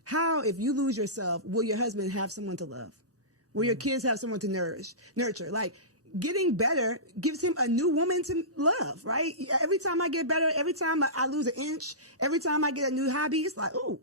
How, if you lose yourself, will your husband have someone to love? Will your kids have someone to nurture? Like, getting better gives him a new woman to love, right? Every time I get better, every time I lose an inch, every time I get a new hobby, it's like, okay.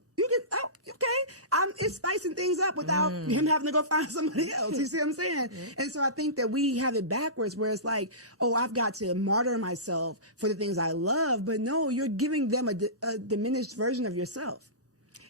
It's spicing things up without him having to go find somebody else. You see what I'm saying? And so I think that we have it backwards where it's like, oh, I've got to martyr myself for the things I love. But no, you're giving them a diminished version of yourself.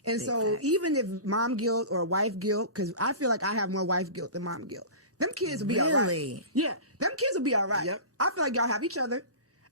And so even if mom guilt or wife guilt, because I feel like I have more wife guilt than mom guilt, them kids will be all right. Yeah, them kids will be all right. Yep. I feel like y'all have each other.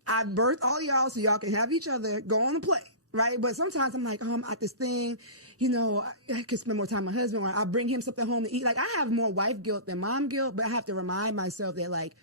I birthed all y'all so y'all can have each other, go on and play, right? But sometimes I'm like, oh, I'm at this thing, you know, I could spend more time with my husband, or I bring him something home to eat. Like, I have more wife guilt than mom guilt, but I have to remind myself that, like,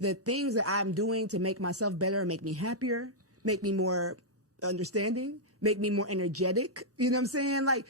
the things that I'm doing to make myself better, make me happier, make me more understanding, make me more energetic. You know what I'm saying? Like,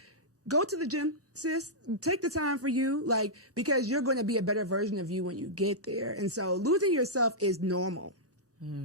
go to the gym, sis. Take the time for you, like, because you're going to be a better version of you when you get there. And so losing yourself is normal.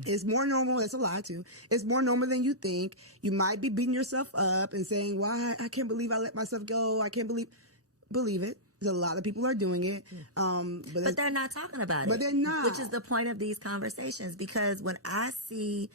It's more normal. That's a lie, too. It's more normal than you think. You might be beating yourself up and saying, why? I can't believe I let myself go. I can't believe it. A lot of people are doing it. But they're not talking about it. But they're not. Which is the point of these conversations. Because when I see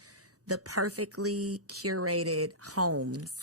the perfectly curated homes,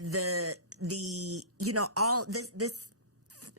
the you know, all this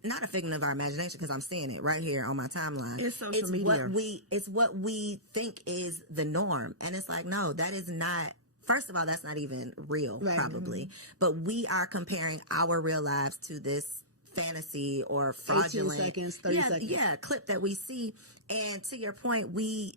not a figment of our imagination, because I'm seeing it right here on my timeline. It's social media. It's what we think is the norm, and it's like, no, that is not. First of all, that's not even real, probably. But we are comparing our real lives to this fantasy or fraudulent 18 seconds, 30 seconds. clip that we see. And to your point, we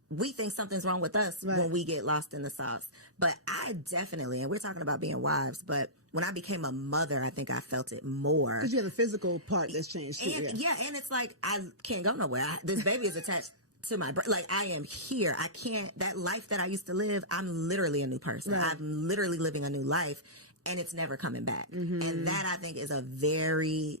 think something's wrong with us when we get lost in the sauce. But I definitely, and we're talking about being wives, but when I became a mother, I think I felt it more. Because you have a physical part that's changed too. And it's like, I can't go nowhere. This baby is attached to my brain. Like, I am here. I can't, that life that I used to live, I'm literally a new person. Right. I'm literally living a new life, and it's never coming back. And that, I think, is a very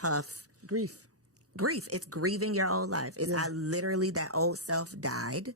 tough Grief. It's grieving your old life. I literally, that old self died,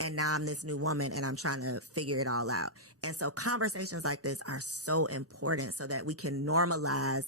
and now I'm this new woman, and I'm trying to figure it all out. And so conversations like this are so important, so that we can normalize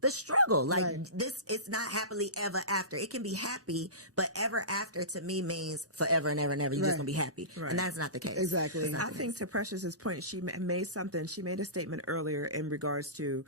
the struggle. Like, this, it's not happily ever after. It can be happy, but ever after to me means forever and ever and ever. You're just gonna be happy, and that's not the case. Exactly. I think to Precious's point, she made a statement earlier in regards to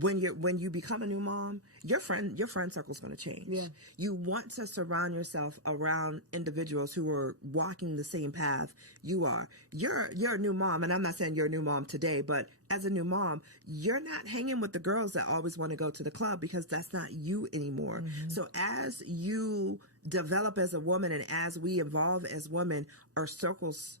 when you become a new mom, your friend circle is going to change. Yeah. You want to surround yourself around individuals who are walking the same path you are. You're a new mom, and I'm not saying you're a new mom today, but as a new mom, you're not hanging with the girls that always want to go to the club, because that's not you anymore. So as you develop as a woman, and as we evolve as women, our circles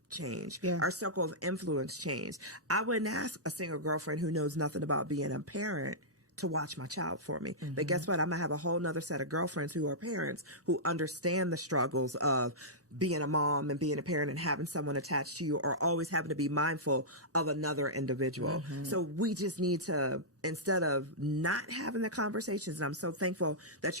change. Our circle of influence change. I wouldn't ask a single girlfriend who knows nothing about being a parent to watch my child for me. But guess what? I'm going to have a whole nother set of girlfriends who are parents, who understand the struggles of being a mom and being a parent and having someone attached to you, or always having to be mindful of another individual. So we just need to, instead of not having the conversations, and I'm so thankful that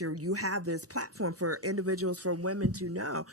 you have this platform for individuals, for women to know,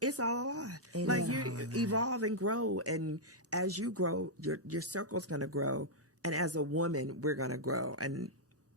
it's all a lie. Like, you evolve and grow, and as you grow, your circle's going to grow, and as a woman, we're going to grow, and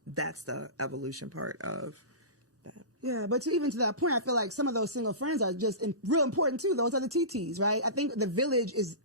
that's the evolution part of that. Yeah, but even to that point, I feel like some of those single friends are just real important too. Those are the TTs, right? I think the village has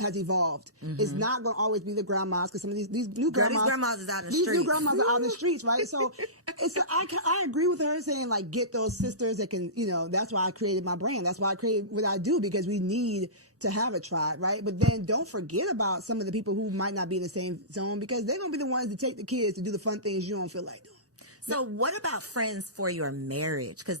evolved. It's not going to always be the grandmas, because some of these new grandmas, these grandmas is out in the these streets. new grandmas are out in the streets, right? So I agree with her saying, like, get those sisters that can, you know, that's why I created my brand. That's why I created what I do, because we need to have a tribe, right? But then don't forget about some of the people who might not be in the same zone, because they're going to be the ones to take the kids to do the fun things you don't feel like doing. So what about friends for your marriage? Because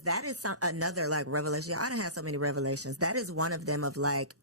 that is another, like, revelation. I done had so many revelations. That is one of them, of like,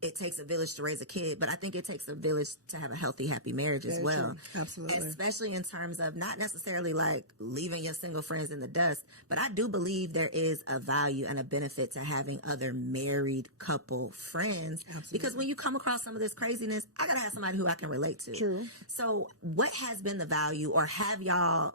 it takes a village to raise a kid, but I think it takes a village to have a healthy, happy marriage as well. True. Absolutely. Especially in terms of not necessarily like leaving your single friends in the dust, but I do believe there is a value and a benefit to having other married couple friends. Absolutely. Because when you come across some of this craziness, I gotta have somebody who I can relate to. True. So what has been the value, or have y'all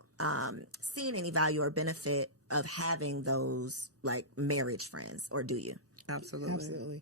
seen any value or benefit of having those like marriage friends, or do you? Absolutely.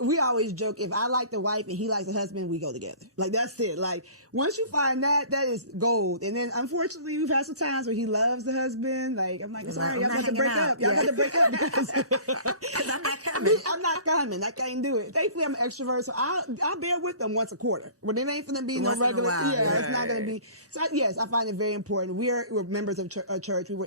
We always joke, if I like the wife and he likes the husband, we go together. Like, that's it. Like, once you find that, that is gold. And then, unfortunately, we've had some times where he loves the husband. Like, I'm like, sorry, y'all got to break up. Y'all got to break up because I'm not coming. I'm not coming. I can't do it. Thankfully, I'm an extrovert, so I'll bear with them once a quarter. But it ain't finna be no Once in a regular. while, Yeah, it's not gonna be. So yes, I find it very important. We're members of church. We were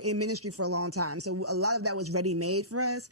in ministry for a long time, so a lot of that was ready made for us.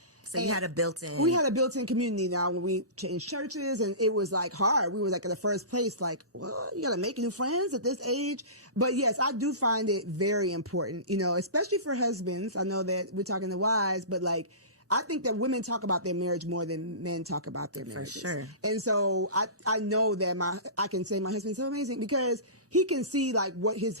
So you had a built-in. We had a built-in community now when we changed churches, and it was like hard. We were like in the first place, like, well, you got to make new friends at this age. But yes, I do find it very important, you know, especially for husbands. I know that we're talking to wives, but like, I think that women talk about their marriage more than men talk about their marriages. For sure. And so I know that I can say my husband's so amazing because he can see like what his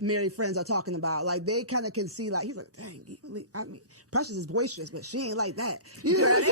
married friends are talking about. Like they kind of can see like, he's like, dang, Precious is boisterous, but she ain't like that. You know, Girl, they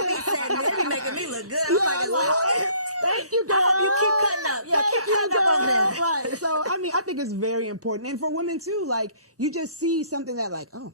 be making me look good. I'm like, as long as thank you, girl. you keep cutting up. Yeah, keep cutting up on there. Right. So I think it's very important, and for women too. Like you just see something that like, oh,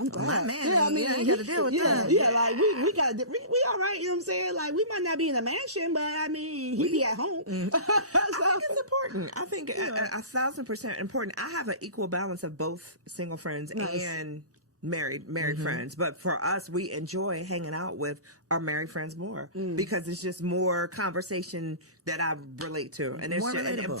I'm glad. My man, yeah, ain't got to deal with that. Yeah, like we got to, we all right. You know what I'm saying? Like we might not be in a mansion, but I mean, he be at home. I think it's important. I think 1,000% important. I have an equal balance of both single friends and married friends, but for us, we enjoy hanging out with our married friends more because it's just more conversation that I relate to, and it's just, and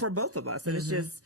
for both of us, and it's just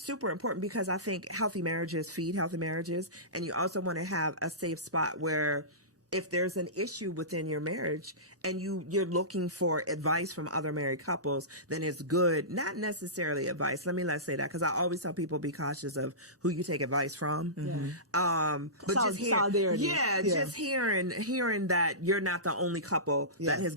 super important because I think healthy marriages feed healthy marriages, and you also want to have a safe spot where if there's an issue within your marriage and you're looking for advice from other married couples, then it's good, not necessarily advice. Let's say that, because I always tell people be cautious of who you take advice from. But just just hearing that you're not the only couple that has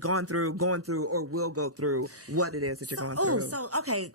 gone through or will go through what it is that you're going through. So okay.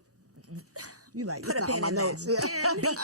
You like put a pin on my in notes. that. Because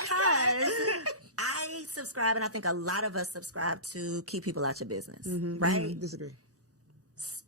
I subscribe, and I think a lot of us subscribe to keep people out your business, right? Disagree.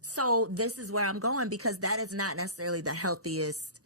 So this is where I'm going, because that is not necessarily the healthiest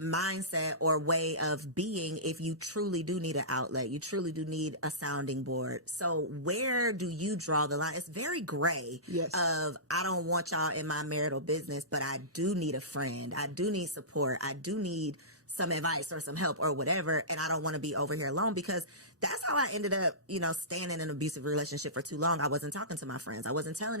mindset or way of being if you truly do need an outlet. You truly do need a sounding board. So where do you draw the line? It's very gray of, I don't want y'all in my marital business, but I do need a friend. I do need support. I do need some advice or some help or whatever, and I don't want to be over here alone, because that's how I ended up, staying in an abusive relationship for too long. I wasn't talking to my friends. I wasn't telling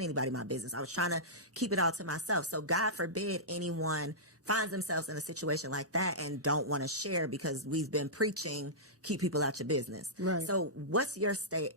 anybody my business. I was trying to keep it all to myself. So God forbid anyone finds themselves in a situation like that and don't want to share, because we've been preaching, keep people out your business. Right. So what's your stance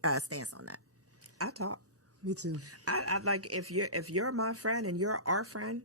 on that? I talk. Me too. I like, if you're my friend and you're our friend,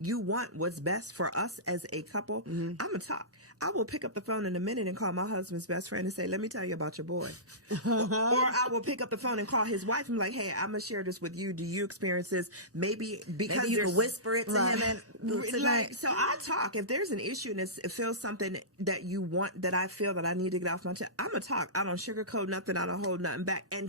you want what's best for us as a couple, I'm going to talk. I will pick up the phone in a minute and call my husband's best friend and say, let me tell you about your boy. Or I will pick up the phone and call his wife and be like, hey, I'm going to share this with you. Do you experience this? Maybe because you can whisper it to him. And so I talk. If there's an issue and it feels something that you want, that I feel that I need to get off my chest, I'm going to talk. I don't sugarcoat nothing. I don't hold nothing back. And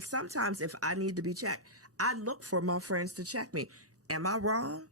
sometimes if I need to be checked, I look for my friends to check me. Am I wrong?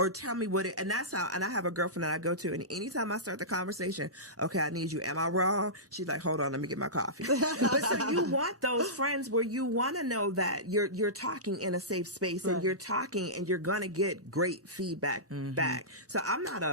Or tell me and that's how, and I have a girlfriend that I go to, and anytime I start the conversation, okay, I need you. Am I wrong? She's like, hold on, let me get my coffee. But so you want those friends where you want to know that you're talking in a safe space, and you're talking and you're going to get great feedback back. So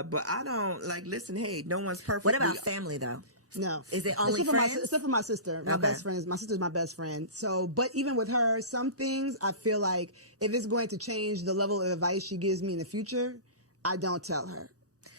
but I don't listen, hey, no one's perfect. What about family though? No. Is it only friends? Except for my sister. My best friend my sister's my best friend. So, but even with her, some things I feel like if it's going to change the level of advice she gives me in the future, I don't tell her.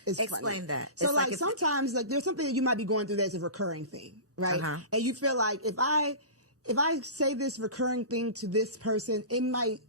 Explain that. So it's sometimes there's something that you might be going through that's a recurring thing, right? And you feel like if I say this recurring thing to this person, it might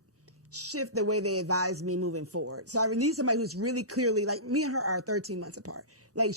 shift the way they advise me moving forward. So I need somebody who's really clearly, like, me and her are 13 months apart. Like,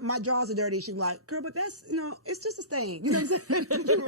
my drawers are dirty, she's like, girl, but that's, it's just a stain. You know what I'm saying?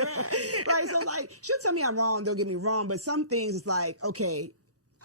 Right. So she'll tell me I'm wrong, don't get me wrong, but some things it's like, okay,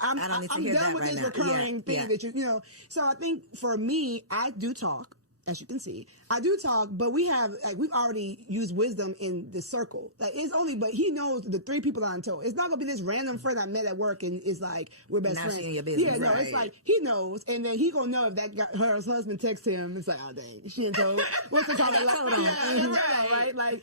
I'm I don't need to I'm hear done that with right this now. recurring thing Yeah. that you know. So I think for me, I do talk. As you can see, I do talk, but we've already used wisdom in the circle. Like it's only, but he knows the 3 people I'm told. It's not gonna be this random friend I met at work and is like we're best Now friends. she in your business. Yeah, no, it's Right. like he knows, and then he gonna know if that guy, her husband texts him. It's like, oh dang, she didn't told. What's the call? Like, Hold on. yeah, right? Like,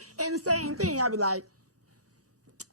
and the same thing. I'd be like,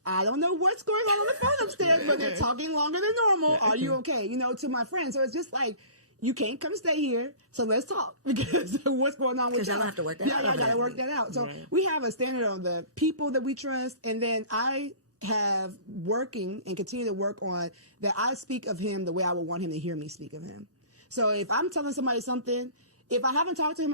I don't know what's going on the phone upstairs, but they're talking longer than normal. Are you okay? You know, to my friends. So it's just like, you can't come stay here, so let's talk because what's going on with 'Cause y'all y'all? have to work that out. Yeah, y'all gotta work that out. So we have a standard on the people that we trust, and then I have working and continue to work on that. I speak of him the way I would want him to hear me speak of him. So if I'm telling somebody something, if I haven't talked to him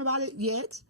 about it yet,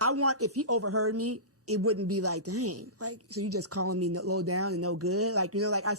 I want, if he overheard me, it wouldn't be like, dang, like, so you just calling me low down and no good. Like, you know, like I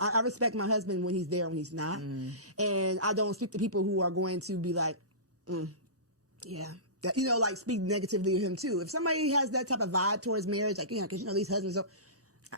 I respect my husband when he's there, when he's not. And I don't speak to people who are going to be like, yeah. That, you know, like speak negatively of him too. If somebody has that type of vibe towards marriage, like, because you know, these husbands are,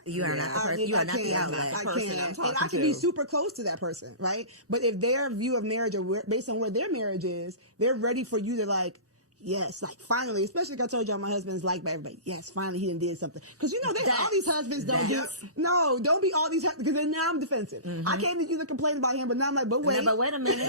You are not the person. You are not the outlet. I person I'm can't. talking And I can to. be super close to that person, right? But if their view of marriage or based on where their marriage is, they're ready for you to like, yes, like finally, especially like I told y'all, my husband's liked by everybody. Yes, finally he did something. Because you know, all these husbands don't do. No, don't be all these because then now I'm defensive. I came to you to complain about him, but now I'm like, but wait, No, but wait a minute.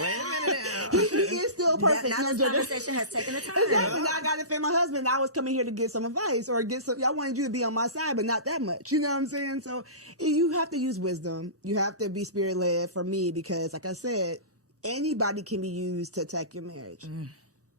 he is still perfect. Now No, this Georgia. conversation has taken the time. Exactly. Now I got to defend my husband. I was coming here to get some advice or get some. I wanted you to be on my side, but not that much. You know what I'm saying? So you have to use wisdom. You have to be spirit led for me because, like I said, anybody can be used to attack your marriage.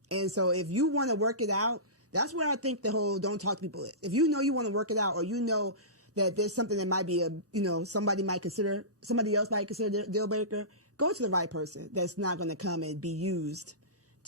And so if you want to work it out, that's where I think the whole don't talk to people is. If you know you want to work it out, or you know that there's something that might be somebody else might consider a deal breaker, go to the right person that's not going to come and be used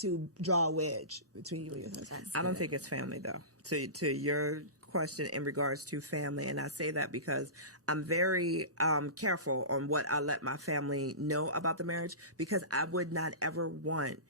to draw a wedge between you and your husband. I don't think it's family though. To your question in regards to family, and I say that because I'm very careful on what I let my family know about the marriage, because I would not ever want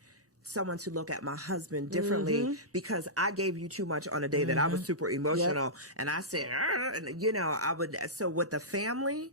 someone to look at my husband differently because I gave you too much on a day that I was super emotional and I said, and you know, I would. So with the family,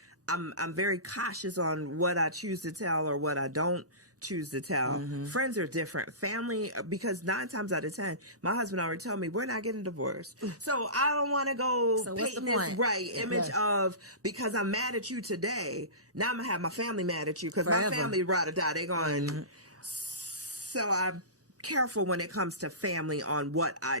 I'm very cautious on what I choose to tell or what I don't choose to tell. Friends are different. Family, because 9 times out of 10, my husband already told me we're not getting divorced. So I don't want to go So what's paint the this point? image of, because I'm mad at you today, now I'm gonna have my family mad at you because my Forever. family ride or die. They're going. So I'm careful when it comes to family on what I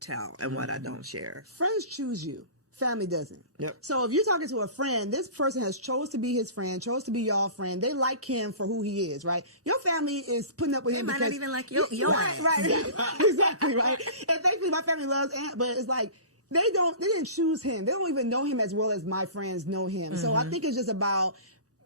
tell and what I don't share. Friends choose you. Family doesn't. Yep. So if you're talking to a friend, this person has chose to be his friend, chose to be your friend. They like him for who he is, right? Your family is putting up with him might not because even like your right, ass. right, exactly, right. And thankfully, my family loves Ant, but it's like they didn't choose him. They don't even know him as well as my friends know him. So I think it's just about,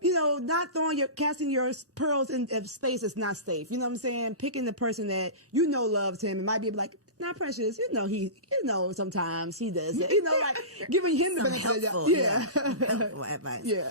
you know, not casting your pearls in space that's not safe. You know what I'm saying? Picking the person that you know loves him and might be like, not Precious. You know, sometimes he does it. You know, like giving him the Some benefit of the helpful, yeah. helpful advice. Yeah.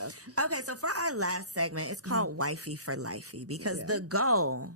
Okay, so for our last segment, it's called Wifey for Lifey because the goal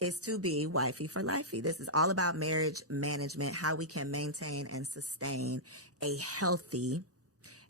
is to be wifey for lifey. This is all about marriage management, how we can maintain and sustain a healthy,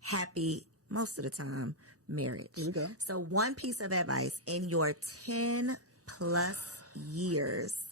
happy, most of the time, marriage. Here we go. So one piece of advice in your 10 plus years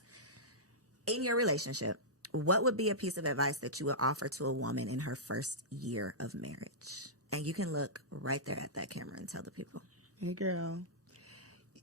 in your relationship, what would be a piece of advice that you would offer to a woman in her first year of marriage? And you can look right there at that camera and tell the people. Hey, girl.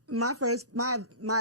My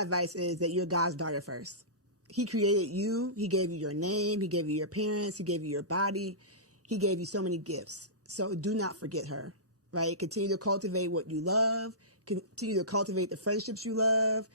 advice is that you're God's daughter first. He created you. He gave you your name. He gave you your parents. He gave you your body. He gave you so many gifts. So do not forget her, right? Continue to cultivate what you love. Continue to cultivate the friendships you love.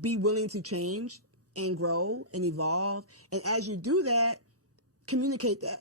Be willing to change and grow and evolve. And as you do that, communicate that.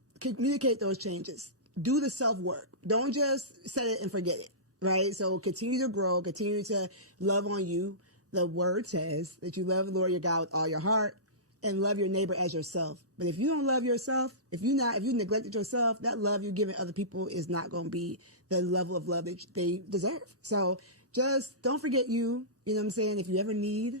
Communicate those changes. Do the self-work. Don't just set it and forget it, right? So continue to grow, continue to love on you. The word says that you love the Lord your God with all your heart and love your neighbor as yourself. But if you don't love yourself, if you neglected yourself, that love you're giving other people is not going to be the level of love that they deserve. So just don't forget you. You know what I'm saying? If you ever need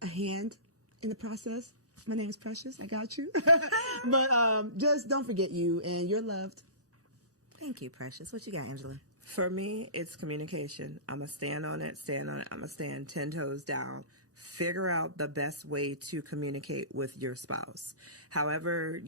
a hand in the process, my name is Precious. I got you. But just don't forget you, and you're loved. Thank you, Precious. What you got, Angela? For me, it's communication. I'm going to stand on it. I'm going to stand 10 toes down. Figure out the best way to communicate with your spouse. However,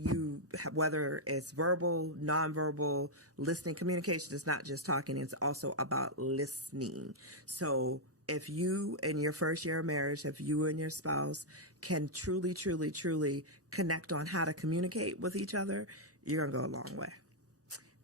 whether it's verbal, nonverbal, listening, communication is not just talking, it's also about listening. So if you, in your first year of marriage, if you and your spouse can truly, truly, truly connect on how to communicate with each other, you're going to go a long way.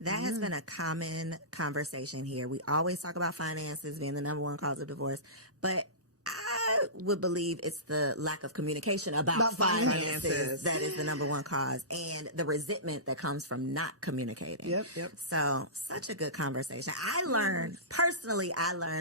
That has been a common conversation here. We always talk about finances being the number one cause of divorce, but I would believe it's the lack of communication about finances that is the number one cause, and the resentment that comes from not communicating. Yep. So, such a good conversation. I learned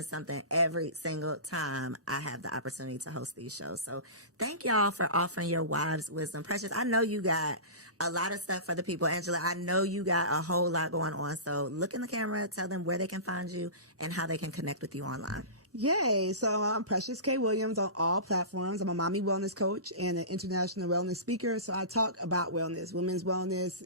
something every single time I have the opportunity to host these shows. So, thank y'all for offering your wives' wisdom. Precious, I know you got a lot of stuff for the people. Angela, I know you got a whole lot going on. So, look in the camera, tell them where they can find you and how they can connect with you online. Yay. So I'm Precious K. Williams on all platforms. I'm a mommy wellness coach and an international wellness speaker. So I talk about wellness, women's wellness,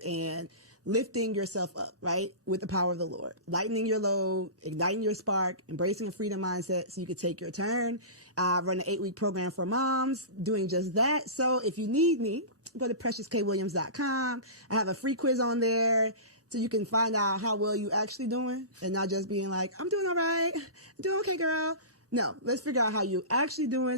and lifting yourself up, right? With the power of the Lord, lightening your load, igniting your spark, embracing a freedom mindset so you can take your turn. I run an 8-week program for moms doing just that. So if you need me, go to PreciousKWilliams.com. I have a free quiz on there, so you can find out how well you actually doing and not just being like, I'm doing all right. I'm doing okay, girl. No, let's figure out how you actually doing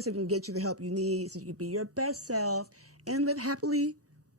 so we can get you the help you need so you can be your best self and live happily,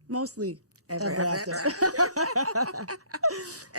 mostly ever after.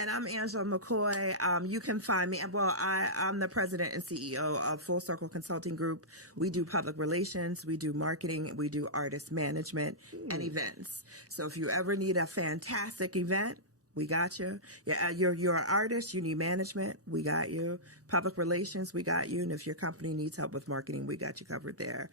And I'm Angela McCoy. You can find me. Well, I'm the president and CEO of Full Circle Consulting Group. We do public relations, we do marketing, we do artist management and events. So if you ever need a fantastic event, we got you. Yeah, you're an artist, you need management, we got you. Public relations, we got you. And if your company needs help with marketing, we got you covered there.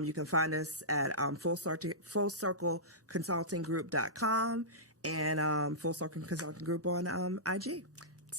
You can find us at fullcircleconsultinggroup.com and Full Circle Consulting Group on IG.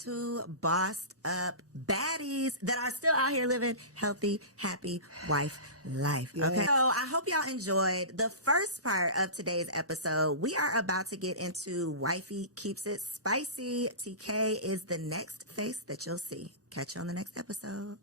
Two bossed up baddies that are still out here living healthy, happy wife life. Okay. So I hope y'all enjoyed the first part of today's episode. We are about to get into Wifey Keeps It Spicy. TK is the next face that you'll see. Catch you on the next episode.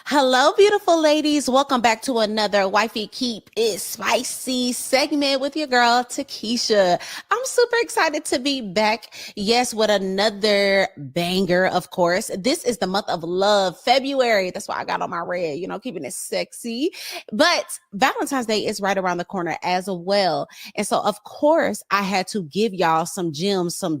Hello, beautiful ladies. Welcome back to another Wifey Keep It Spicy segment with your girl, Takesha. I'm super excited to be back. Yes, with another banger, of course. This is the month of love, February. That's why I got on my red, keeping it sexy. But Valentine's Day is right around the corner as well. And so, of course, I had to give y'all some gems, some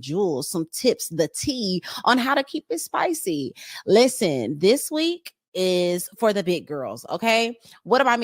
jewels, some tips, the tea on how to keep it spicy. Listen, this week is for the big girls. Okay. What do I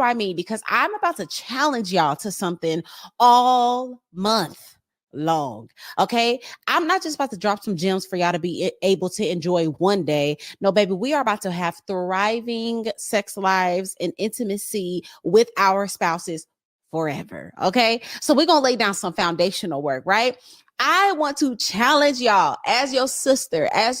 mean? Because I'm about to challenge y'all to something all month long. Okay. I'm not just about to drop some gems for y'all to be able to enjoy one day. No, baby, we are about to have thriving sex lives and intimacy with our spouses forever. Okay. So we're going to lay down some foundational work, right? I want to challenge y'all as your sister, as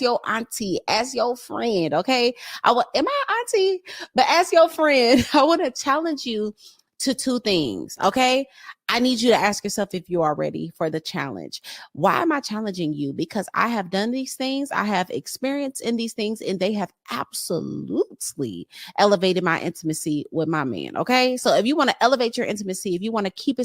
your auntie, as your friend. Okay. Am I auntie? But as your friend, I want to challenge you to two things. Okay. I need you to ask yourself if you are ready for the challenge. Why am I challenging you? Because I have done these things. I have experience in these things, and they have absolutely elevated my intimacy with my man. Okay. So if you want to elevate your intimacy, if you want to keep it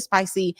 spicy,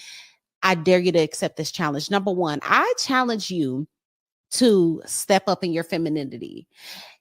I dare you to accept this challenge. Number one, I challenge you to step up in your femininity,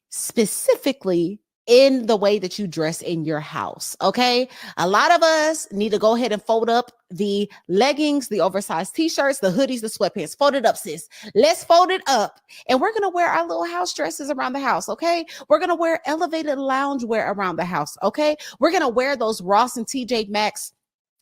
specifically in the way that you dress in your house. Okay. A lot of us need to go ahead and fold up the leggings, the oversized t-shirts, the hoodies, the sweatpants. Fold it up, sis. Let's fold it up. And we're going to wear our little house dresses around the house. Okay. We're going to wear elevated loungewear around the house. Okay. We're going to wear those Ross and TJ Maxx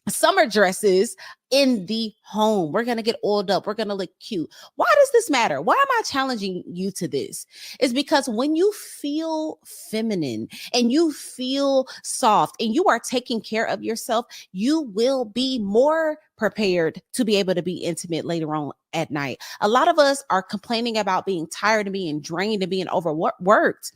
summer dresses in the home. We're going to get oiled up. We're going to look cute. Why does this matter? Why am I challenging you to this? It's because when you feel feminine and you feel soft and you are taking care of yourself, you will be more prepared to be able to be intimate later on at night. A lot of us are complaining about being tired and being drained and being overworked.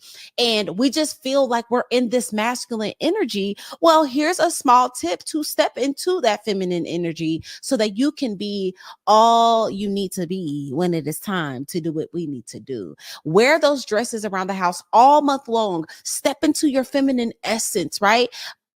And we just feel like we're in this masculine energy. Well, here's a small tip to step into that feminine energy so that you can be all you need to be when it is time to do what we need to do. Wear those dresses around the house all month long. Step into your feminine essence, right?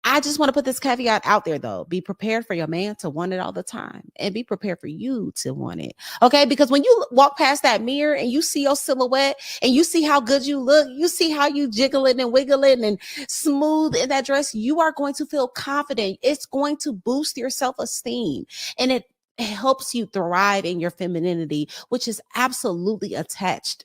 I just want to put this caveat out there though. Be prepared for your man to want it all the time, and be prepared for you to want it. Okay. Because when you walk past that mirror and you see your silhouette and you see how good you look, you see how you jiggling and wiggling and smooth in that dress, you are going to feel confident. It's going to boost your self-esteem, and it helps you thrive in your femininity, which is absolutely attached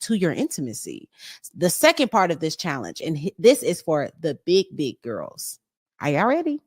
to your intimacy. The second part of this challenge, and this is for the big girls. Are y'all ready?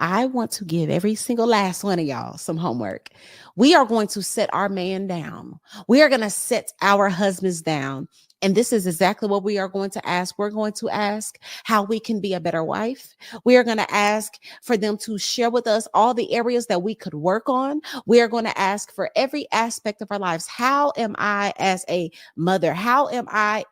I want to give every single last one of y'all some homework. We are going to set our man down. We are going to set our husbands down. And this is exactly what we are going to ask. We're going to ask how we can be a better wife. We are going to ask for them to share with us all the areas that we could work on. We are going to ask for every aspect of our lives. How am I as a mother? How am I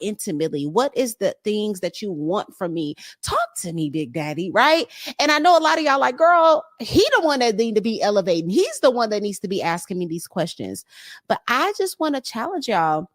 intimately? What is the things that you want from me? Talk to me, Big Daddy, right? And I know a lot of y'all like, girl, he the one that need to be elevating. He's the one that needs to be asking me these questions. But I just want to challenge y'all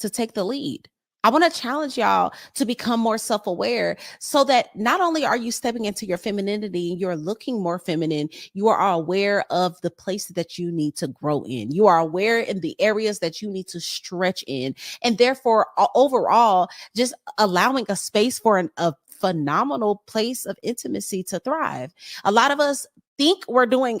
to take the lead. I want to challenge y'all to become more self-aware so that not only are you stepping into your femininity, you're looking more feminine, you are aware of the places that you need to grow in. You are aware in the areas that you need to stretch in. And therefore, overall, just allowing a space for a phenomenal place of intimacy to thrive. A lot of us think we're doing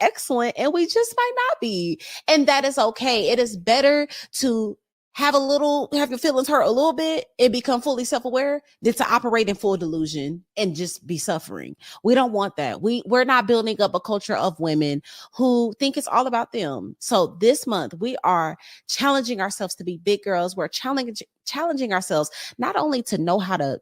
excellent and we just might not be. And that is okay. It is better to have your feelings hurt a little bit and become fully self-aware than to operate in full delusion and just be suffering. We don't want that. We're not building up a culture of women who think it's all about them. So this month we are challenging ourselves to be big girls. We're challenging ourselves not only to know how to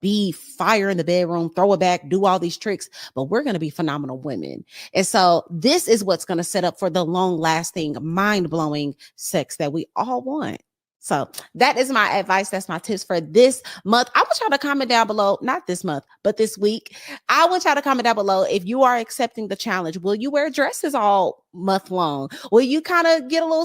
be fire in the bedroom, throw it back, do all these tricks, but we're going to be phenomenal women. And so this is what's going to set up for the long-lasting, mind-blowing sex that we all want. So that is my advice. That's my tips for this month. I want y'all to comment down below, not this month, but this week. I want y'all to comment down below if you are accepting the challenge. Will you wear dresses all month long? Will you kind of get a little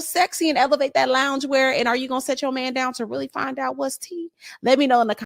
sexy and elevate that loungewear? And are you going to set your man down to really find out what's tea? Let me know in the comments.